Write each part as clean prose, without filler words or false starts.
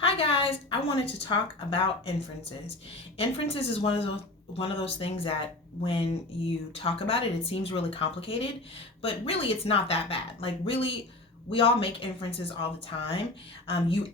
Hi guys, I wanted to talk about inferences. Inferences is one of those things that when you talk about it, it seems really complicated, but really it's not that bad. Like really, we all make inferences all the time.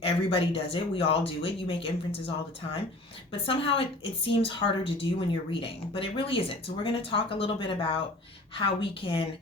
Everybody does it. We all do it. You make inferences all the time, but somehow it seems harder to do when you're reading, but it really isn't. So we're going to talk a little bit about how we can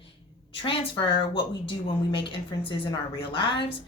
transfer what we do when we make inferences in our real lives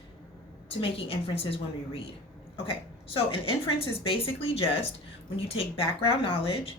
to making inferences when we read. Okay, so an inference is basically just when you take background knowledge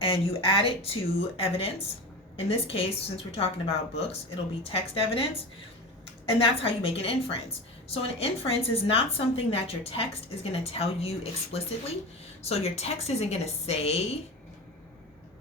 and you add it to evidence. In this case, since we're talking about books, it'll be text evidence, and that's how you make an inference. So an inference is not something that your text is going to tell you explicitly. So your text isn't going to say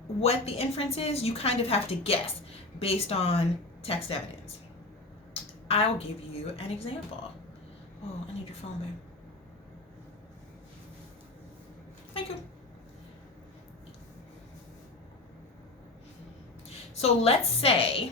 what the inference is. You kind of have to guess based on text evidence. I'll give you an example. Oh, I need your phone, babe. Thank you. So let's say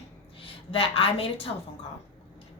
that I made a telephone call,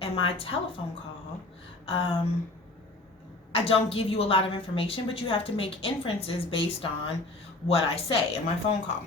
and my telephone call, I don't give you a lot of information, but you have to make inferences based on what I say in my phone call.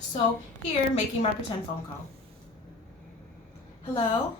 So here, making my pretend phone call. Hello?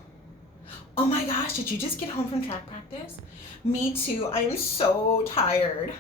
Oh my gosh, did you just get home from track practice? Me too. I am so tired.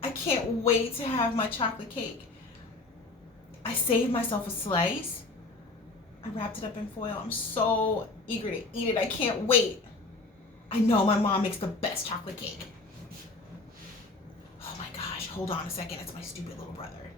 I can't wait to have my chocolate cake. I saved myself a slice. I wrapped it up in foil. I'm so eager to eat it. I can't wait. I know my mom makes the best chocolate cake. Oh my gosh, hold on a second. It's my stupid little brother.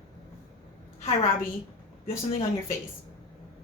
Hi, Robbie. You have something on your face.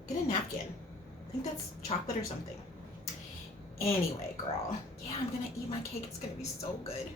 Get a napkin. I think that's chocolate or something. Anyway, girl. Yeah, I'm gonna eat my cake. It's gonna be so good.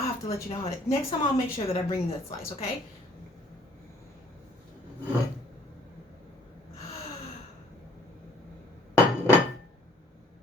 I'll have to let you know how to. Next time I'll make sure that I bring you a slice, okay?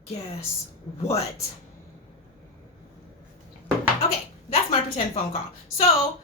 Guess what? Okay, that's my pretend phone call. So,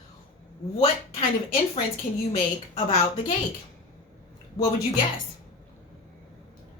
what kind of inference can you make about the cake? What would you guess?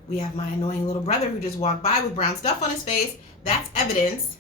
We have my annoying little brother who just walked by with brown stuff on his face. That's evidence,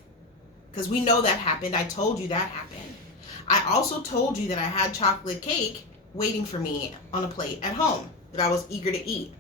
because we know that happened. I told you that happened. I also told you that I had chocolate cake waiting for me on a plate at home that I was eager to eat.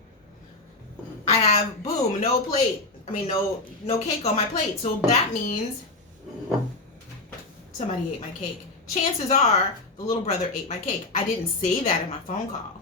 I have, boom, no cake on my plate. So that means somebody ate my cake. Chances are the little brother ate my cake. I didn't say that in my phone call.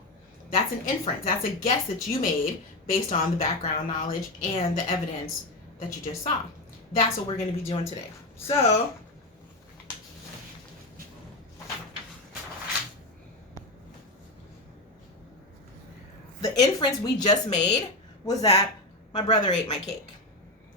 That's an inference. That's a guess that you made based on the background knowledge and the evidence that you just saw. That's what we're going to be doing today. So, the inference we just made was that my brother ate my cake.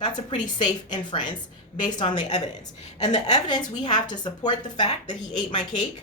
That's a pretty safe inference based on the evidence. And the evidence we have to support the fact that he ate my cake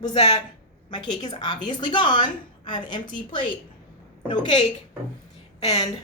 was that my cake is obviously gone. I have an empty plate, no cake, and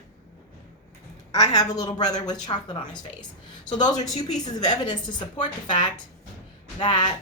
I have a little brother with chocolate on his face. So those are two pieces of evidence to support the fact that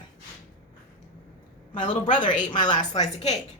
my little brother ate my last slice of cake,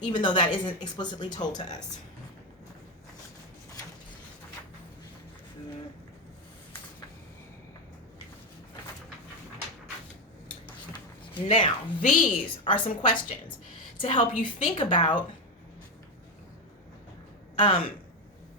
even though that isn't explicitly told to us. Now, these are some questions to help you think about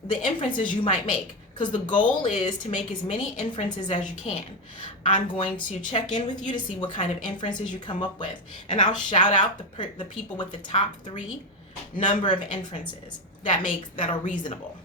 the inferences you might make, because the goal is to make as many inferences as you can. I'm going to check in with you to see what kind of inferences you come up with, and I'll shout out the people with the top 3 number of inferences that are reasonable.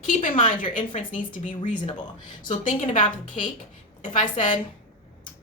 Keep in mind your inference needs to be reasonable. So thinking about the cake, if I said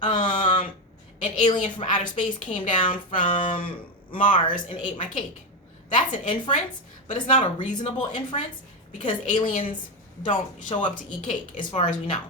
an alien from outer space came down from Mars and ate my cake, that's an inference, but it's not a reasonable inference because aliens don't show up to eat cake as far as we know.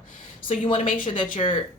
So you want to make sure that your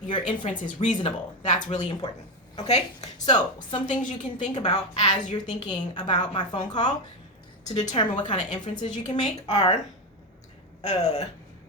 inference is reasonable. That's really important. Okay? So some things you can think about as you're thinking about my phone call to determine what kind of inferences you can make are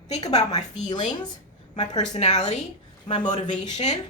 think about my feelings, my personality, my motivation,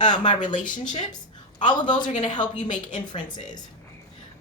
my relationships. All of those are going to help you make inferences.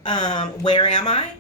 Where am I?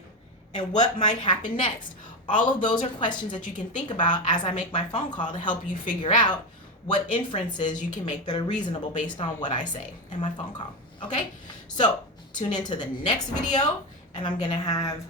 And what might happen next? All of those are questions that you can think about as I make my phone call to help you figure out what inferences you can make that are reasonable based on what I say in my phone call. Okay, so tune into the next video, and I'm gonna have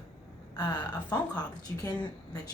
a phone call that you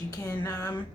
can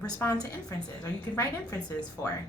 respond to inferences, or you can write inferences for.